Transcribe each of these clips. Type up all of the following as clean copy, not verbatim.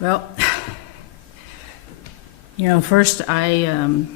Well, first I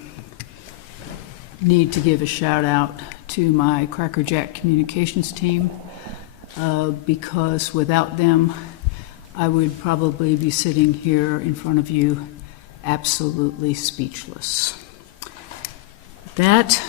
need to give a shout out to my Cracker Jack communications team because without them, I would probably be sitting here in front of you absolutely speechless. That,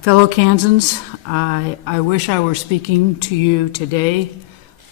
fellow Kansans, I wish I were speaking to you today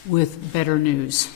with better news.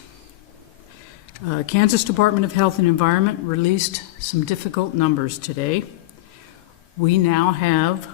Kansas Department of Health and Environment released some difficult numbers today. We now have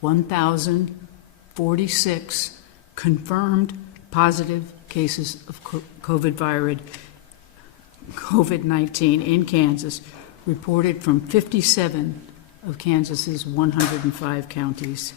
1,046 confirmed positive cases of COVID-19 in Kansas, reported from 57 of Kansas's 105 counties,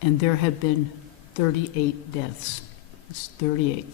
and there have been 38 deaths. It's 38.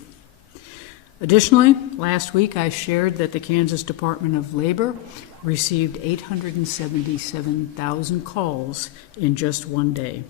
Additionally, last week I shared that the Kansas Department of Labor received 877,000 calls in just one day.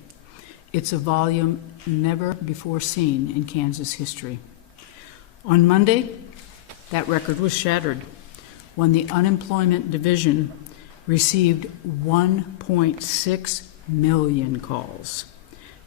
It's a volume never before seen in Kansas history. On Monday, that record was shattered when the Unemployment Division received 1.6 million calls.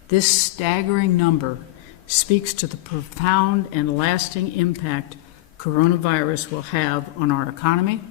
This staggering number speaks to the profound and lasting impact coronavirus will have on our economy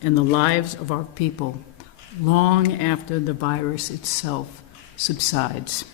and the lives of our people long after the virus itself subsides.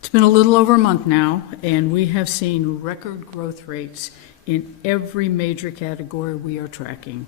It's been a little over a month now, and we have seen record growth rates in every major category we are tracking.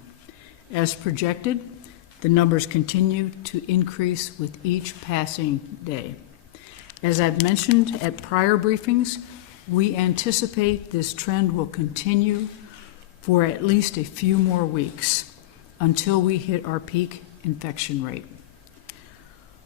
As projected, the numbers continue to increase with each passing day. As I've mentioned at prior briefings, we anticipate this trend will continue for at least a few more weeks until we hit our peak infection rate.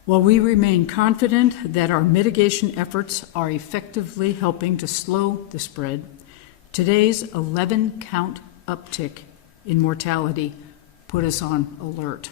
While we remain confident that our mitigation efforts are effectively helping to slow the spread, today's 11-count uptick in mortality put us on alert.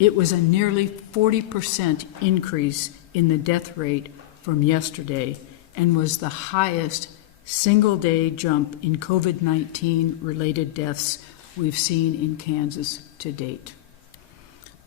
It was a nearly 40% increase in the death rate from yesterday and was the highest single-day jump in COVID-19 related deaths we've seen in Kansas to date.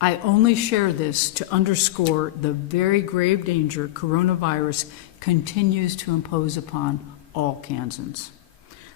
I only share this to underscore the very grave danger coronavirus continues to impose upon all Kansans.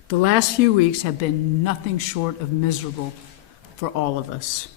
The last few weeks have been nothing short of miserable for all of us.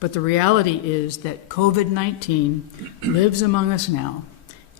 But the reality is that COVID-19 lives among us now,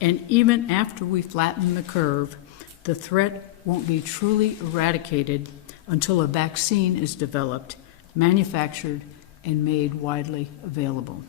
and even after we flatten the curve, the threat won't be truly eradicated until a vaccine is developed, manufactured, and made widely available.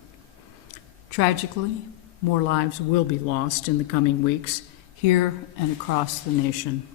Tragically, more lives will be lost in the coming weeks, here and across the nation.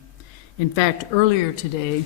In fact, earlier today,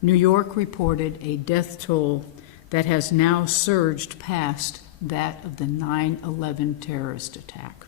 New York reported a death toll that has now surged past that of the 9/11 terrorist attack.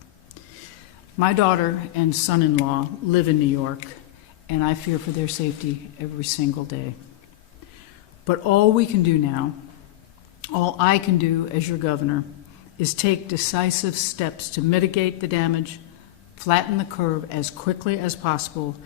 My daughter and son-in-law live in New York, and I fear for their safety every single day. But all we can do now, all I can do as your governor, is take decisive steps to mitigate the damage, flatten the curve as quickly as possible,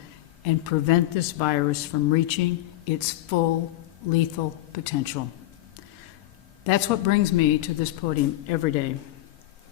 and prevent this virus from reaching its full lethal potential. That's what brings me to this podium every day.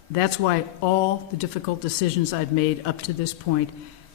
That's why all the difficult decisions I've made up to this point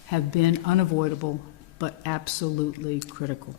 have been unavoidable, but absolutely critical.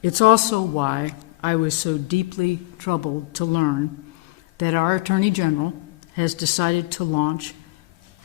It's also why I was so deeply troubled to learn that our Attorney General has decided to launch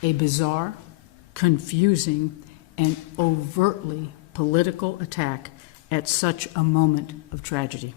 a bizarre, confusing, and overtly political attack at such a moment of tragedy,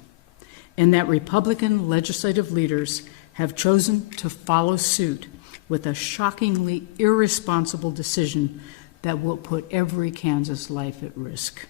and that Republican legislative leaders have chosen to follow suit with a shockingly irresponsible decision that will put every Kansas life at risk.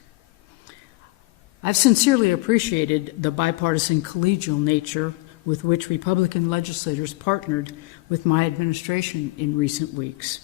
I've sincerely appreciated the bipartisan collegial nature with which Republican legislators partnered with my administration in recent weeks.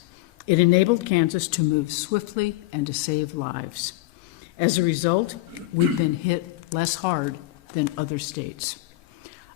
It enabled Kansas to move swiftly and to save lives. As a result, we've been hit less hard than other states.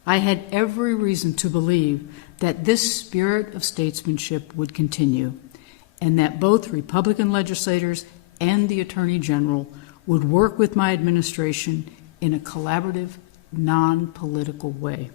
I had every reason to believe that this spirit of statesmanship would continue, and that both Republican legislators and the Attorney General would work with my administration in a collaborative, non-political way.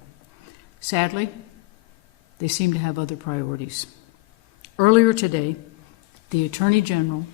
Sadly, they seem to have other priorities. Earlier today, the Attorney General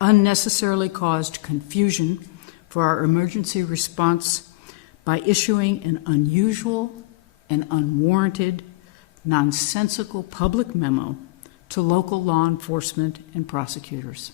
unnecessarily caused confusion for our emergency response by issuing an unusual and unwarranted, nonsensical public memo to local law enforcement and prosecutors.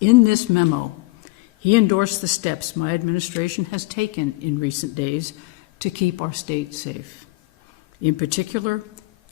In this memo, he endorsed the steps my administration has taken in recent days to keep our state safe. In particular,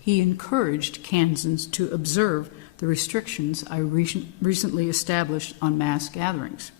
he encouraged Kansans to observe the restrictions I recently established on mass gatherings.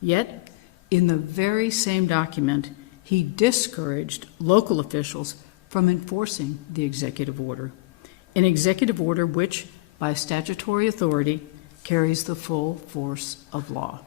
Yet, in the very same document, he discouraged local officials from enforcing the executive order, an executive order which, by statutory authority, carries the full force of law.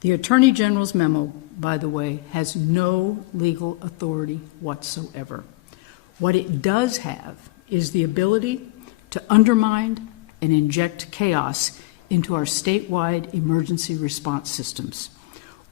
The Attorney General's memo, by the way, has no legal authority whatsoever. What it does have is the ability to undermine and inject chaos into our statewide emergency response systems.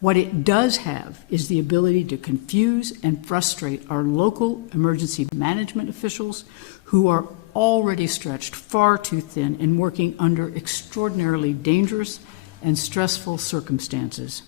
What it does have is the ability to confuse and frustrate our local emergency management officials who are already stretched far too thin and working under extraordinarily dangerous and stressful circumstances.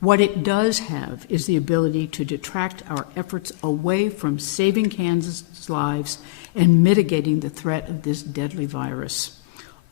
What it does have is the ability to detract our efforts away from saving Kansas lives and mitigating the threat of this deadly virus,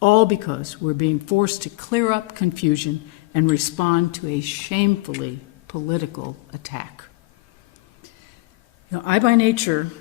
all because we're being forced to clear up confusion and respond to a shamefully political attack. I, by nature,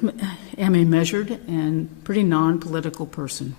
am a measured and pretty non-political person.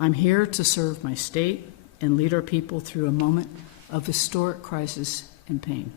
I'm here to serve my state and lead our people through a moment of historic crisis and pain.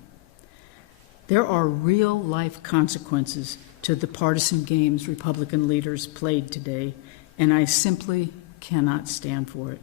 There are real-life consequences to the partisan games Republican leaders played today, and I simply cannot stand for it.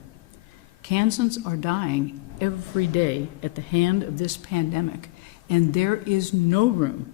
Kansans are dying every day at the hand of this pandemic, and there is no room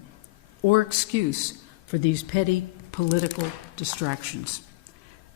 or excuse for these petty political distractions.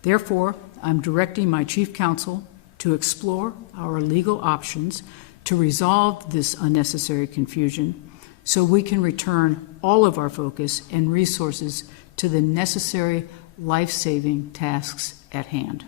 Therefore, I'm directing my chief counsel to explore our legal options to resolve this unnecessary confusion so we can return all of our focus and resources to the necessary life-saving tasks at hand.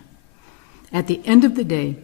At the end of the day,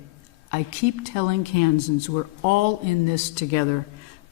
I keep telling Kansans we're all in this together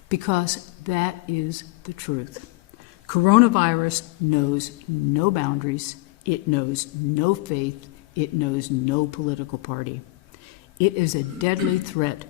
because that is the truth. Coronavirus knows no boundaries, it knows no faith, it knows no political party. It is a deadly threat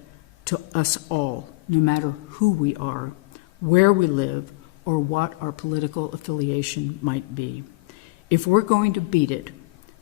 to us all, no matter who we are, where we live, or what our political affiliation might be. If we're going to beat it,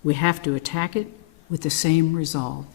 we have to attack it with the same resolve,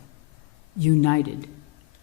united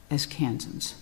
as Kansans.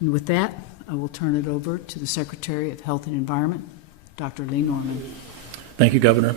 And with that, I will turn it over to the Secretary of Health and Environment, Dr. Lee Norman. Thank you, Governor.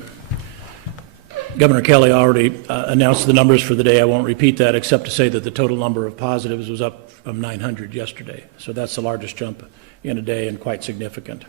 Governor Kelly already announced the numbers for the day. I won't repeat that except to say that the total number of positives was up from 900 yesterday. So that's the largest jump in a day and quite significant.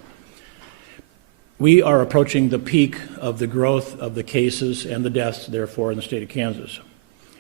We are approaching the peak of the growth of the cases and the deaths, therefore, in the state of Kansas.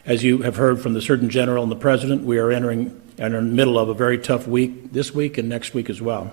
As you have heard from the Surgeon General and the President, we are entering in the middle of a very tough week this week and next week as well.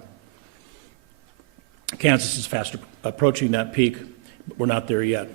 Kansas is fast approaching that peak, but we're not there yet.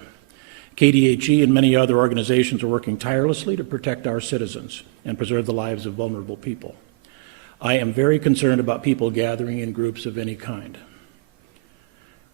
KDHE and many other organizations are working tirelessly to protect our citizens and preserve the lives of vulnerable people. I am very concerned about people gathering in groups of any kind.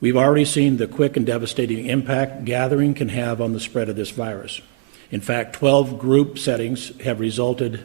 We've already seen the quick and devastating impact gathering can have on the spread of this virus. In fact, 12 group settings have resulted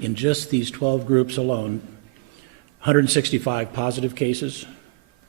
in just these 12 groups alone, 165 positive cases,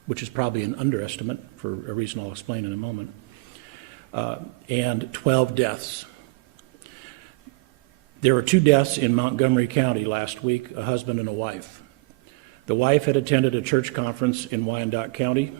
which is probably an underestimate for a reason I'll explain in a moment, and 12 deaths. There were 2 deaths in Montgomery County last week, a husband and a wife. The wife had attended a church conference in Wyandotte County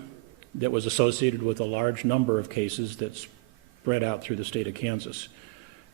that was associated with a large number of cases that spread out through the state of Kansas.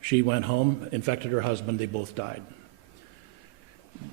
She went home, infected her husband, they both died.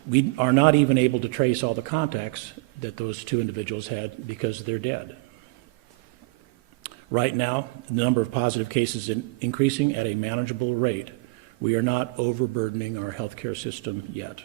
We are not even able to trace all the contacts that those 2 individuals had because they're dead. Right now, the number of positive cases is increasing at a manageable rate. We are not overburdening our healthcare system yet.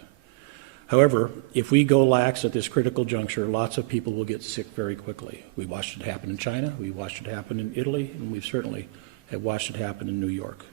However, if we go lax at this critical juncture, lots of people will get sick very quickly. We watched it happen in China, we watched it happen in Italy, and we certainly have watched it happen in New York.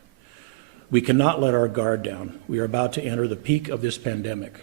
We cannot let our guard down. We are about to enter the peak of this pandemic.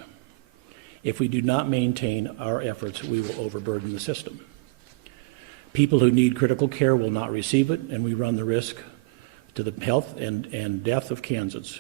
If we do not maintain our efforts, we will overburden the system. People who need critical care will not receive it, and we run the risk to the health and death of Kansans.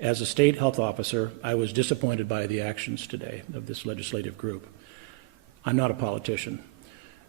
As a state health officer, I was disappointed by the actions today of this legislative group. I'm not a politician,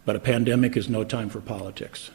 but a pandemic is no time for politics.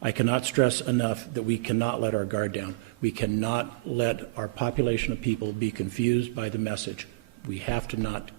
I cannot stress enough that we cannot let our guard down. We cannot let our population of people be confused by the message. We have to not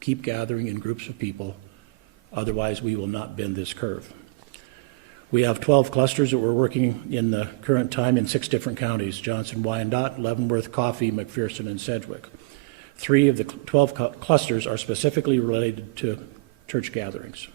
keep gathering in groups of people, otherwise we will not bend this curve. We have 12 clusters that we're working in the current time in 6 different counties: Johnson, Wyandotte, Leavenworth, Coffee, McPherson, and Sedgwick. 3 of the 12 clusters are specifically related to church gatherings.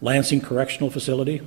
Lansing Correctional Facility,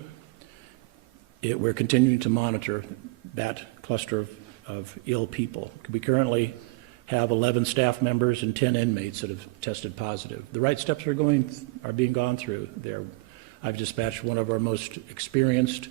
we're continuing to monitor that cluster of ill people. We currently have 11 staff members and 10 inmates that have tested positive. The right steps are being gone through there. I've dispatched one of our most experienced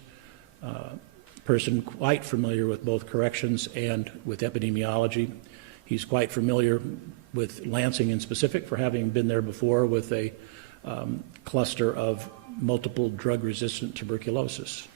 person quite familiar with both corrections and with epidemiology. He's quite familiar with Lansing in specific for having been there before with a cluster of multiple drug-resistant tuberculosis.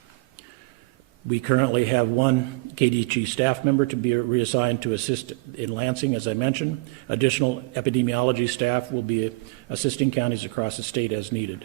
We currently have 1 KDHE staff member to be reassigned to assist in Lansing, as I mentioned. Additional epidemiology staff will be assisting counties across the state as needed.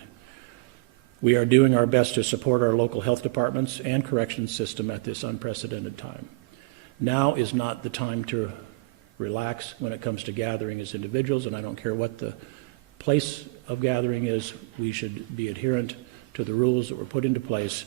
We are doing our best to support our local health departments and corrections system at this unprecedented time. Now is not the time to relax when it comes to gathering as individuals, and I don't care what the place of gathering is. We should be adherent to the rules that were put into place,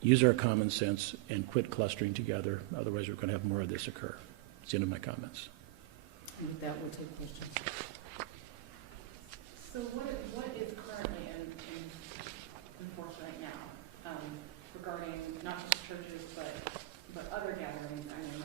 use our common sense, and quit clustering together. Otherwise, we're going to have more of this occur. That's the end of my comments. And with that, we'll take questions. So what is currently enforced right now regarding not just churches but other gatherings? I mean,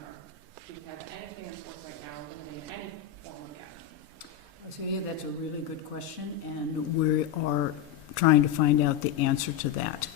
do you have anything enforced right now limiting any form of gathering? So yeah, that's a really good question, and we are trying to find out the answer to that.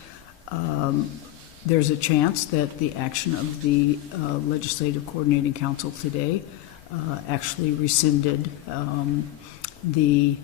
There's a chance that the action of the Legislative Coordinating Council today actually rescinded the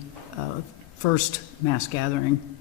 first mass gathering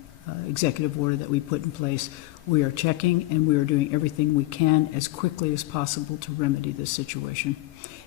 executive order that we put in place. We are checking, and we are doing everything we can as quickly as possible to remedy this situation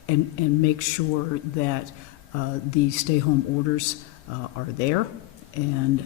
and make sure that the stay-home orders are there and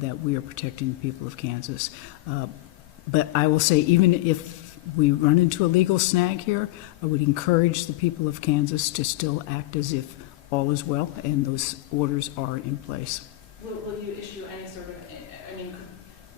that we are protecting the people of Kansas. But I will say, even if we run into a legal snag here, I would encourage the people of Kansas to still act as if all is well and those orders are in place. Will you issue any sort of, I mean,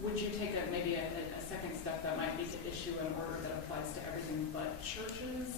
would you take maybe a second step that might be to issue an order that applies to everything but churches,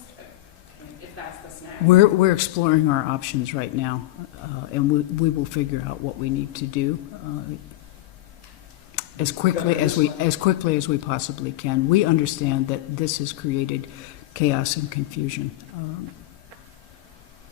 if that's the snag? We're exploring our options right now, and we will figure out what we need to do as quickly as we possibly can. We understand that this has created chaos and confusion.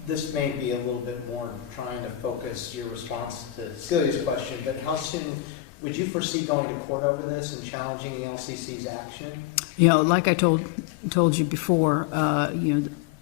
This may be a little bit more trying to focus your response to Celia's question, but how soon would you foresee going to court over this and challenging the LCC's action? You know, like I told you before,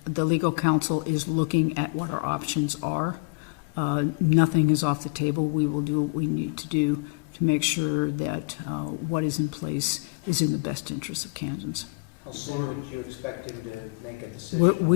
the legal counsel is looking at what our options are. Nothing is off the table. We will do what we need to do to make sure that what is in place is in the best interest of Kansans. How soon would you expect him to make a decision?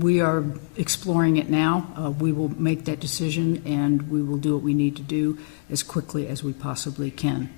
We are exploring it now. We will make that decision, and we will do what we need to do as quickly as we possibly can.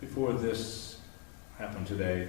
Before this happened today,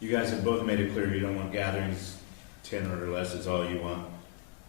you guys have both made it clear you don't want gatherings, 10 or less is all you want.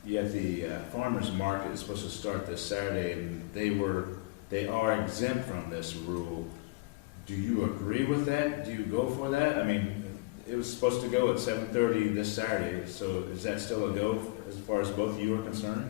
Yet the farmers market is supposed to start this Saturday, and they are exempt from this rule. Do you agree with that? Do you go for that? I mean, it was supposed to go at 7:30 this Saturday, so is that still a go as far as both of you are concerned?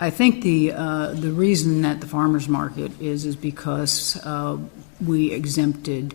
I think the reason that the farmers market is because we exempted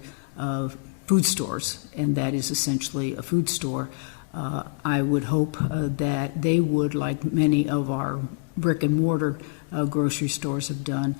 food stores, and that is essentially a food store. I would hope that they would, like many of our brick and mortar grocery stores have done,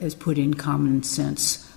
is put in common sense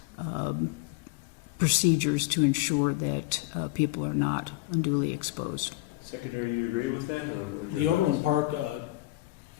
procedures to ensure that people are not unduly exposed. Secretary, you agree with that? The Overland Park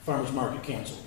Farmers Market canceled.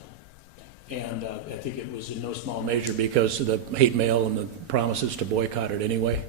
And I think it was in no small measure because of the hate mail and the promises to boycott it anyway.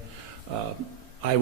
I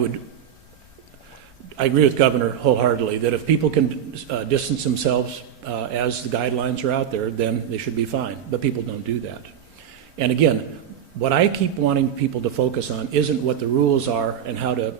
agree with Governor wholeheartedly that if people can distance themselves as the guidelines are out there, then they should be fine. But people don't do that. And again, what I keep wanting people to focus on isn't what the rules are and how to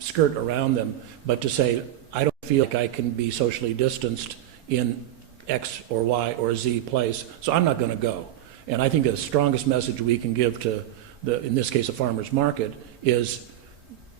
skirt around them, but to say, I don't feel like I can be socially distanced in X or Y or Z place, so I'm not going to go. And I think the strongest message we can give to, in this case, a farmer's market, is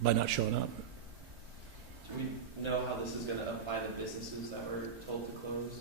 by not showing up. Do we know how this is going to apply to businesses that were told to close?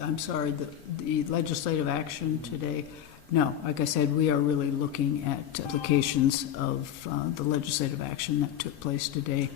I'm sorry, the legislative action today, no. Like I said, we are really looking at applications of the legislative action that took place today.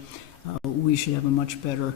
We should have a much better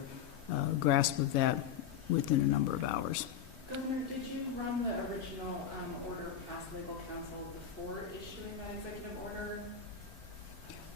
grasp of that within a number of hours. Governor, did you run the original order past legal counsel before issuing that executive order?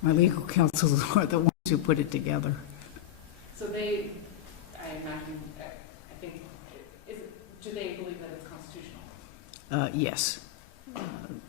My legal counsel are the ones who put it together. So they, I imagine, I think, do they believe that it's constitutional? Yes.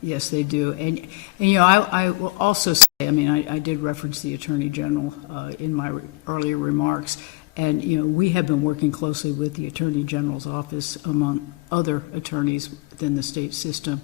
Yes, they do. And you know, I will also say, I mean, I did reference the Attorney General in my earlier remarks. And, you know, we have been working closely with the Attorney General's office, among other attorneys within the state system,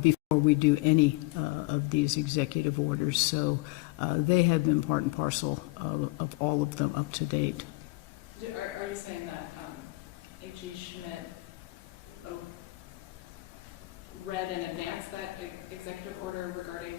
before we do any of these executive orders. So they have been part and parcel of all of them up to date. Are you saying that A.G. Schmidt read in advance that executive order regarding?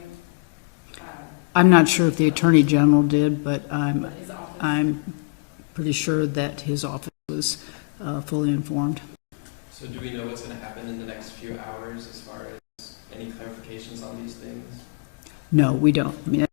I'm not sure if the Attorney General did, but his office? I'm pretty sure that his office was fully informed. So do we know what's going to happen in the next few hours as far as any clarifications on these things? No, we don't. I mean,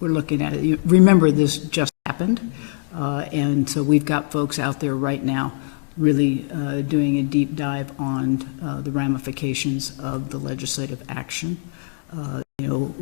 we're looking at it. Remember, this just happened, and so we've got folks out there right now really doing a deep dive on the ramifications of the legislative action. You know,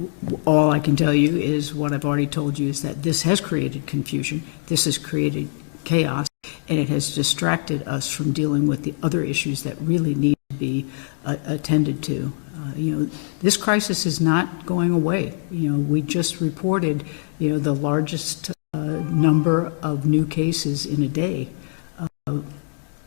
all I can tell you is what I've already told you, is that this has created confusion, this has created chaos, and it has distracted us from dealing with the other issues that really need to be attended to. You know, this crisis is not going away. You know, we just reported, you know, the largest number of new cases in a day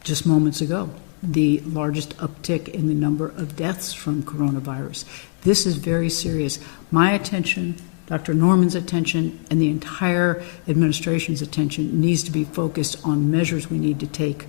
just moments ago, the largest uptick in the number of deaths from coronavirus. This is very serious. My attention, Dr. Norman's attention, and the entire administration's attention needs to be focused on measures we need to take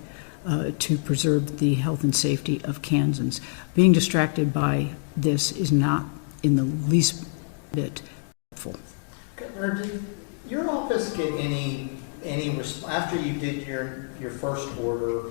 to preserve the health and safety of Kansans. Being distracted by this is not in the least bit helpful. Governor, did your office get any after you did your first order,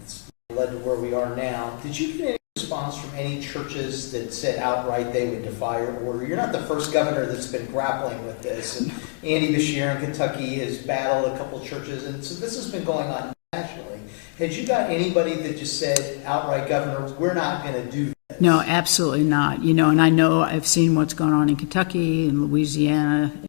it's led to where we are now, did you get any response from any churches that said outright they would defy your order? You're not the first governor that's been grappling with this. And Andy Beshear in Kentucky has battled a couple of churches, and so this has been going on nationally. Had you got anybody that just said outright, Governor, we're not going to do this? No, absolutely not. You know, and I know I've seen what's gone on in Kentucky, in Louisiana, in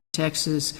Texas.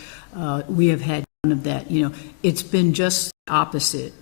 We have had none of that. You know, it's been just the opposite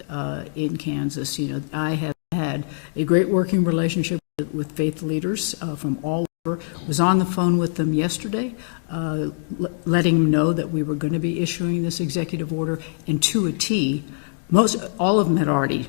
in Kansas. You know, I have had a great working relationship with faith leaders from all over. Was on the phone with them yesterday, letting them know that we were going to be issuing this executive order, and to a T, all of them had already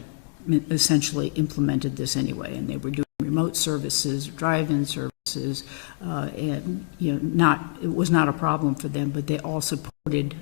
essentially implemented this anyway, and they were doing remote services, drive-in services, and you know, it was not a problem for them, but they all supported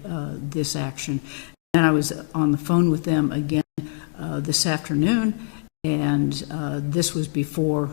this action. And I was on the phone with them again this afternoon, and this was before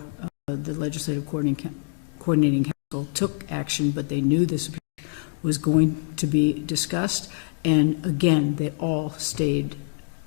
the Legislative Coordinating Council took action, but they knew this was going to be discussed, and again, they all stayed,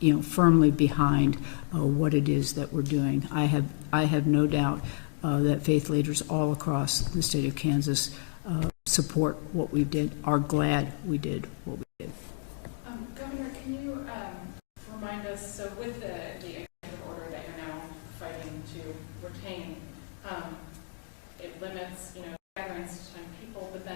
you know, firmly behind what it is that we're doing. I have no doubt that faith leaders all across the state of Kansas support what we did, are glad we did what we did.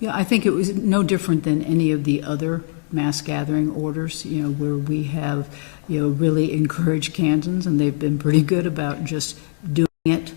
Yeah, I think it was no different than any of the other mass gathering orders, where we have, really encouraged Kansans, and they've been pretty good about just doing it,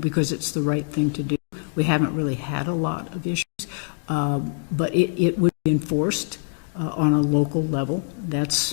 because it's the right thing to do. We haven't really had a lot of issues, but it would be enforced on a local level. That's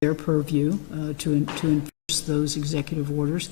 their purview to enforce those executive orders.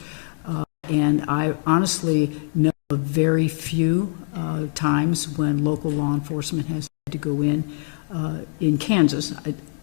And I honestly know of very few times when local law enforcement has had to go in Kansas.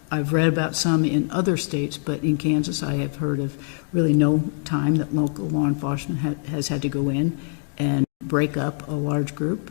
I've read about some in other states, but in Kansas I have heard of really no time that local law enforcement has had to go in and break up a large group.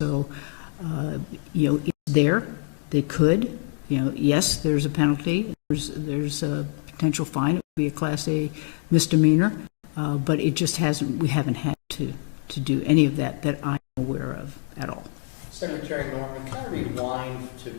It's there. They could. Yes, there's a penalty. There's a potential fine. It would be a Class A misdemeanor. But it just hasn't. We haven't had to do any of that I'm aware of at all. Secretary Norman, can I rewind to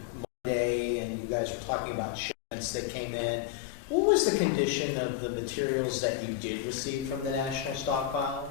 Monday, and you guys were talking about shipments that came in. What was the condition of the materials that you did receive from the national stockpile?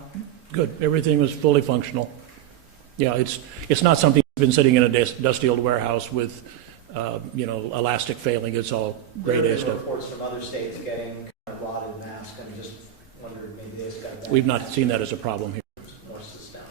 Good. Everything was fully functional. Yeah, it's not something that's been sitting in a dusty old warehouse with, elastic failing. It's all grade A stuff. Reports from other states getting kind of rotted masks, and just wondered maybe they just got that. We've not seen that as a problem here. More systemic.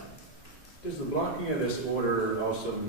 Does the blocking of this order also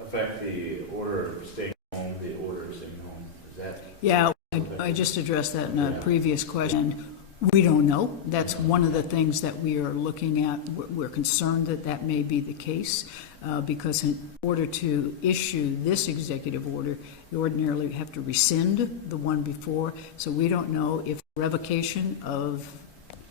affect the order of staying home, the order of staying home? Is that? Yeah, I just addressed that in a previous question. We don't know. That's one of the things that we are looking at. We're concerned that may be the case because in order to issue this executive order, you ordinarily have to rescind the one before. So we don't know if revocation of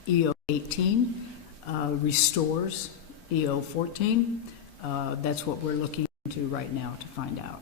EO 18 restores EO 14. That's what we're looking into right now to find out.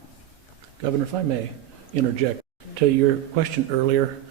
Governor, if I may interject to your question earlier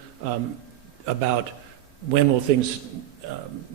about when will things,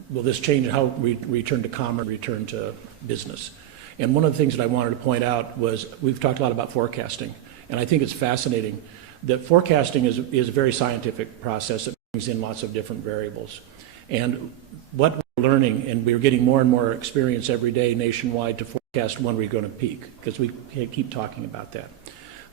will this change how we return to commerce, return to business? And one of the things that I wanted to point out was we've talked a lot about forecasting, and I think it's fascinating that forecasting is a very scientific process that brings in lots of different variables. And what we're learning, and we're getting more and more experience every day nationwide to forecast when we're going to peak, because we keep talking about that.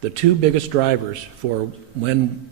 The two biggest drivers for when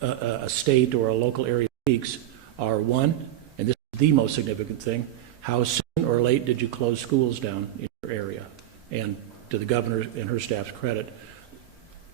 a state or a local area peaks are one, and this is the most significant thing, how soon or late did you close schools down in your area? And to the governor and her staff's credit,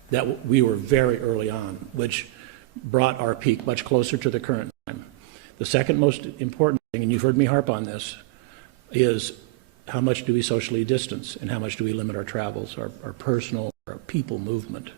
that we were very early on, which brought our peak much closer to the current time. The second most important thing, and you've heard me harp on this, is how much do we socially distance and how much do we limit our travels, our personal, our people movement.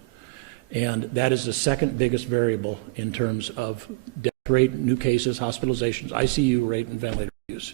And that is the second biggest variable in terms of death rate, new cases, hospitalizations, ICU rate, and ventilator use.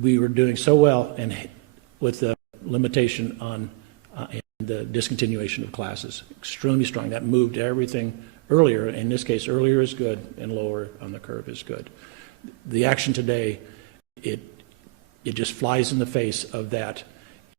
We were doing so well and with the limitation on and the discontinuation of classes, extremely strong. That moved everything earlier. In this case, earlier is good and lower on the curve is good. The action today, it just flies in the face of that.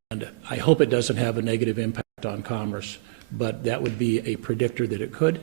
And I hope it doesn't have a negative impact on commerce, but that would be a predictor that it could.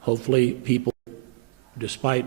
Hopefully people, despite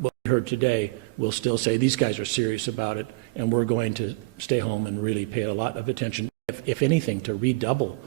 what we heard today, will still say these guys are serious about it and we're going to stay home and really pay a lot of attention, if anything, to redouble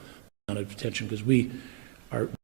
the amount of attention, because we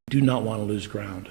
do not want to lose ground.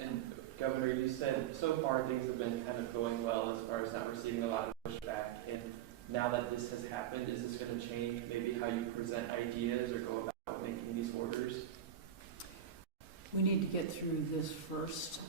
And Governor, you said so far things have been kind of going well as far as not receiving a lot of pushback, and now that this has happened, is this going to change maybe how you present ideas or go about making these orders? We need to get through this first.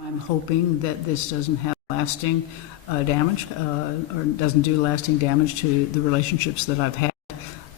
I'm hoping that this doesn't have lasting damage or doesn't do lasting damage to the relationships that I've had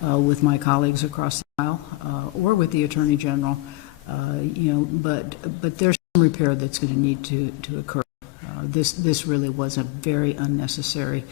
with my colleagues across the aisle or with the Attorney General. But there's some repair that's going to need to occur. This really was a very unnecessary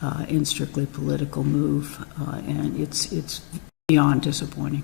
and strictly political move, and it's beyond disappointing.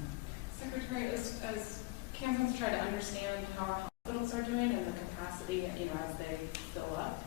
Secretary, as Kansans try to understand how our hospitals are doing and the capacity, as they fill up,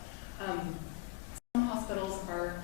some hospitals are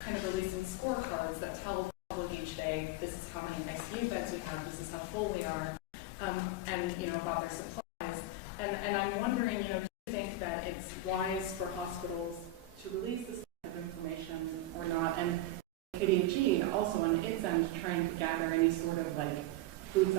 kind of releasing scorecards that tell the public each day, this is how many ICU beds we have, this is how full we are, and about their supplies. And I'm wondering, do you think that it's wise for hospitals to release this kind of information or not? And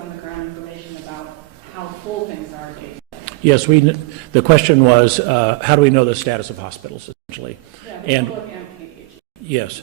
on the ground information about how full things are day to day? Yes, the question was, how do we know the status of hospitals, essentially? Yeah, And public and KDH. yes,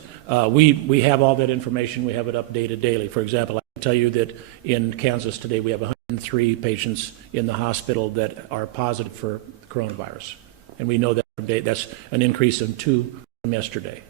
we have all that information. We have it updated daily. For example, I can tell you that in Kansas today, we have 103 patients in the hospital that are positive for coronavirus. And we know that from date, that's an increase of 2 from yesterday.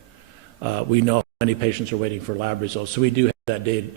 We know how many patients are waiting for lab results. So we do have that day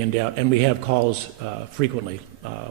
in, day out. And we have calls frequently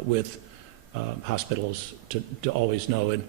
with hospitals to always know. And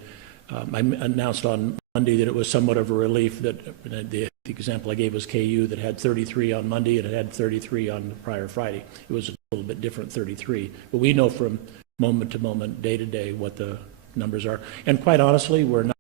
I announced on Monday that it was somewhat of a relief that the example I gave was KU that had 33 on Monday and it had 33 on the prior Friday. It was a little bit different, 33. But we know from moment to moment, day to day, what the numbers are. And quite honestly, we're not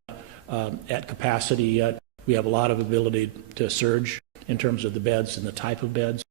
at capacity yet. We have a lot of ability to surge in terms of the beds and the type of beds.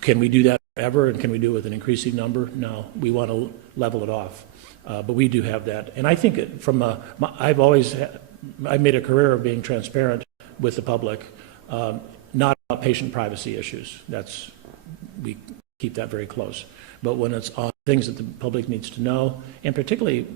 Can we do that forever, and can we do it with an increasing number? No, we want to level it off. But we do have that. And I think I've made a career of being transparent with the public, not about patient privacy issues. We keep that very close. But when it's on things that the public needs to know, and particularly,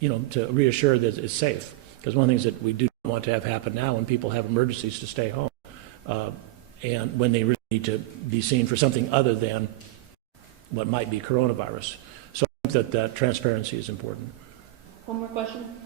to reassure that it's safe. Because one of the things that we do want to have happen now when people have emergencies to stay home, and when they really need to be seen for something other than what might be coronavirus. So I think that transparency is important. One more question?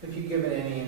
Have you given any,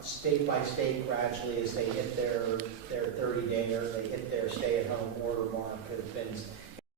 state by state gradually as they hit their 30-day or they hit their stay-at-home order mark have been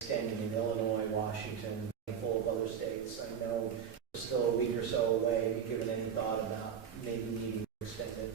extending in Illinois, Washington, a handful of other states? I know we're still a week or so away. Have you given any thought about maybe needing to extend it?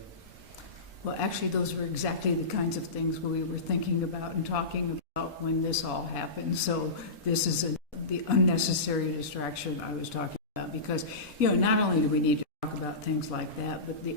Well, actually, those were exactly the kinds of things we were thinking about and talking about when this all happened. So this is the unnecessary distraction I was talking about, because, not only do we need to talk about things like that, but the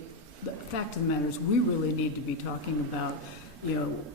fact of the matter is we really need to be talking about,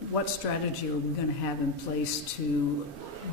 what strategy are we going to have in place to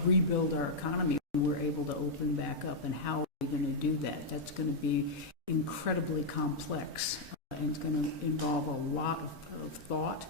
rebuild our economy when we're able to open back up, and how are we going to do that? That's going to be incredibly complex. And it's going to involve a lot of thought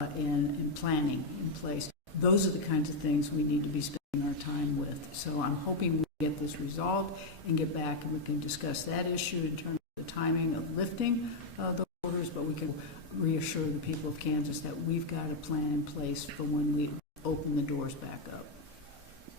and planning in place. Those are the kinds of things we need to be spending our time with. So I'm hoping we get this resolved and get back and we can discuss that issue in terms of the timing of lifting the orders, but we can reassure the people of Kansas that we've got a plan in place for when we open the doors back up.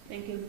Thank you.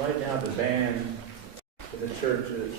Right now, the ban for the churches,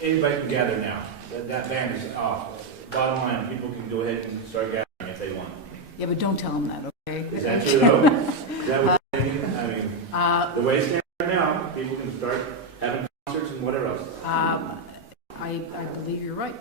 anybody can gather now. That ban is off. Bottom line, people can go ahead and start gathering if they want. Yeah, but don't tell them that, okay? Is that true, though? Is that what you're thinking? The way it's right now, people can start having concerts and whatever else. I believe you're right,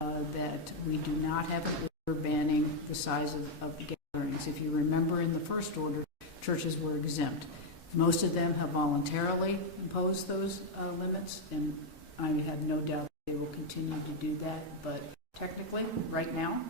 that we do not have an order banning the size of the gatherings. If you remember in the first order, churches were exempt. Most of them have voluntarily imposed those limits, and I have no doubt they will continue to do that. But technically, right now,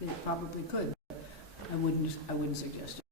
they probably could. I wouldn't suggest it.